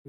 তো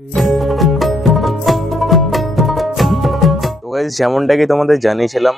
গাইস, যেমনটাকে তোমাদের জানিয়েছিলাম,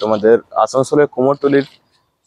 তোমাদের আসানসোলের কুমোরটুলির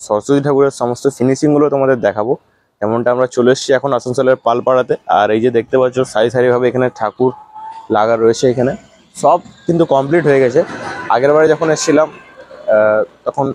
সরস্বতী ঠাকুরের সমস্ত ফিনিশিং গুলো তোমাদের দেখাবো। যেমনটা আমরা চলে এসেছি এখন আসানসোলের পালপাড়াতে। আর এই যে দেখতে পাচ্ছ সারি সারি ভাবে এখানে ঠাকুর লাগা রয়েছে। এখানে সব কিন্তু কমপ্লিট হয়ে গেছে। আগের বারে যখন এসেছিলাম তখন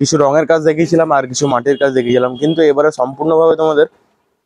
কিছু রঙের কাজ দেখিয়েছিলাম আর কিছু মাটির কাজ দেখিয়েছিলাম, কিন্তু এবারে সম্পূর্ণভাবে তোমাদের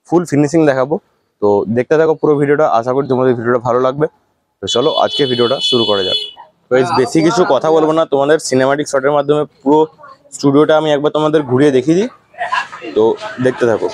ফুল ফিনিশিং দেখাবো। তো দেখতে থাকো পুরো ভিডিওটা, আশা করি তোমাদের ভিডিওটা ভালো লাগবে। তো চলো আজকে ভিডিওটা শুরু করা যাক। বেশি কিছু কথা বলবো না, তোমাদের সিনেমাটিক শটের মাধ্যমে পুরো স্টুডিওটা আমি একবার তোমাদের ঘুরিয়ে দেখিয়ে দিই। তো দেখতে থাকো।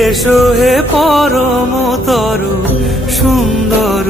এসো হে পরমতর সুন্দর,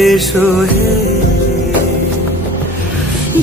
এসো হে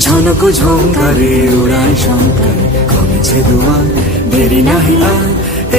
ঝনক ঝঙ্কারে উড়ায় শঙ্কর, কমেছে দুয়ার দেরি নাহি আর,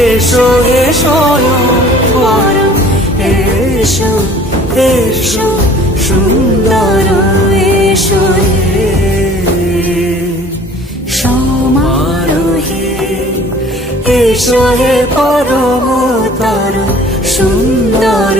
এসো হে স্বয়ং পরম, এসো এসো সুন্দর, এসো হে সমারোহে, এসো হে পরমতর সুন্দর,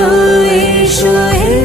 এসো হে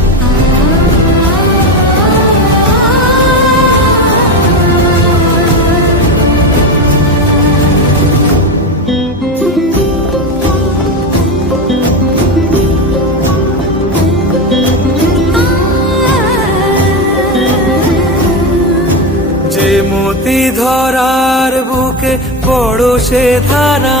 মতি ধরার বুকে বড় সে ধারা,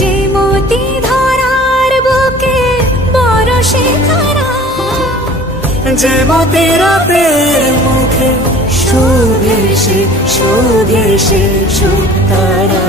যে মতি ধরার বুকে বড় সে ধারা, যে মতি রাতের মুখে শোভে সে সুতারা,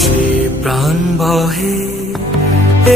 সে প্রাণ বহে,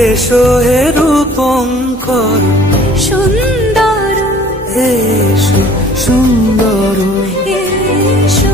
এসো হে রূপঙ্কর সুন্দর, এসো সুন্দর, এসো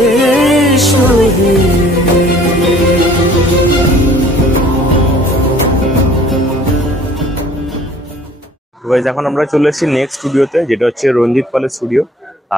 এসো হে এখন আমরা চলে এসেছি নেক্সট স্টুডিওতে, যেটা হচ্ছে রঞ্জিত পালের স্টুডিও।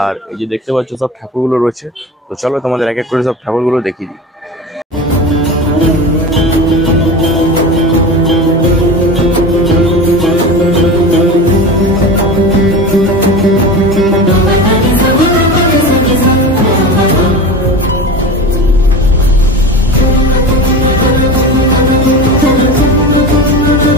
আর এই যে দেখতে পাচ্ছ সব ঠাকুরগুলো রয়েছে। তো চলো তোমাদের এক এক করে সব ঠাকুরগুলো দেখিয়ে দিই।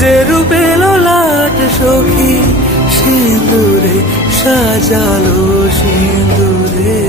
যে রূপে লোলাট সখী সিঁদুরে সাজালো, সিঁদুরে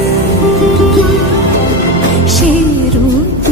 সে রূপ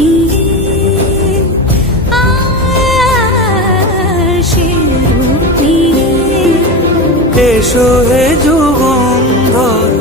এসো হে যুগন্ধর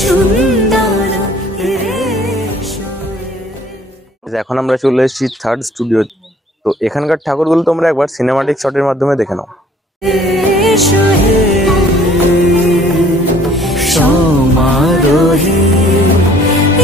সুন্দর, এখন আমরা চলে এসেছি থার্ড স্টুডিও। তো এখানকার ঠাকুরগুলো তোমরা একবার সিনেমাটিক শটের মাধ্যমে দেখে নাও। এসো হে সমারোহে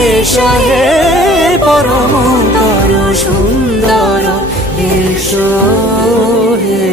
এসো হে পরমতর সুন্দর এসো হে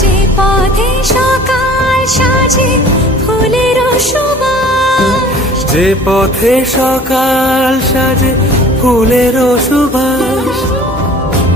যে পথে সকাল সাজে ফুলের সুবাস যে পথে সকাল সাজে ফুলের সুবাস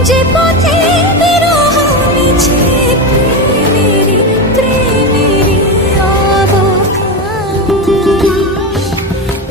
যে পথে বিরহ মিছে প্রেমেরই অবকাশ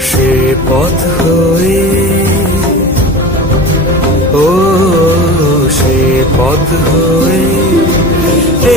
সে পথ হয়ে ও সে পথ হয়ে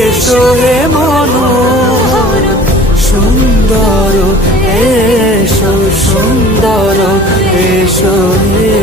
এসো হে মনোহর সুন্দর এসো সুন্দর এসো হে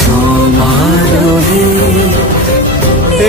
সমারোহে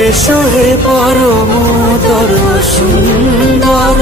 এসো হে পরমতর সুন্দর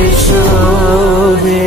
এসো হে।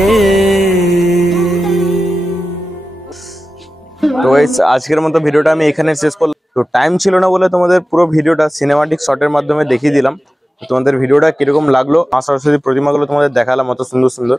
তো আজকের মতো ভিডিওটা আমি এখানে শেষ করলাম। তো টাইম ছিল না বলে তোমাদের পুরো ভিডিওটা সিনেমাটিক শটের মাধ্যমে দেখিয়ে দিলাম। তোমাদের ভিডিওটা কিরকম লাগলো, মা সরস্বতী প্রতিমাগুলো তোমাদের দেখালাম অত সুন্দর সুন্দর,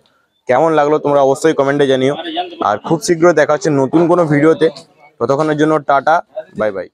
কেমন লাগলো তোমরা অবশ্যই কমেন্টে জানিও। আর খুব শীঘ্রই দেখা হচ্ছে নতুন কোনো ভিডিওতে। ততক্ষণের জন্য টাটা, বাই বাই।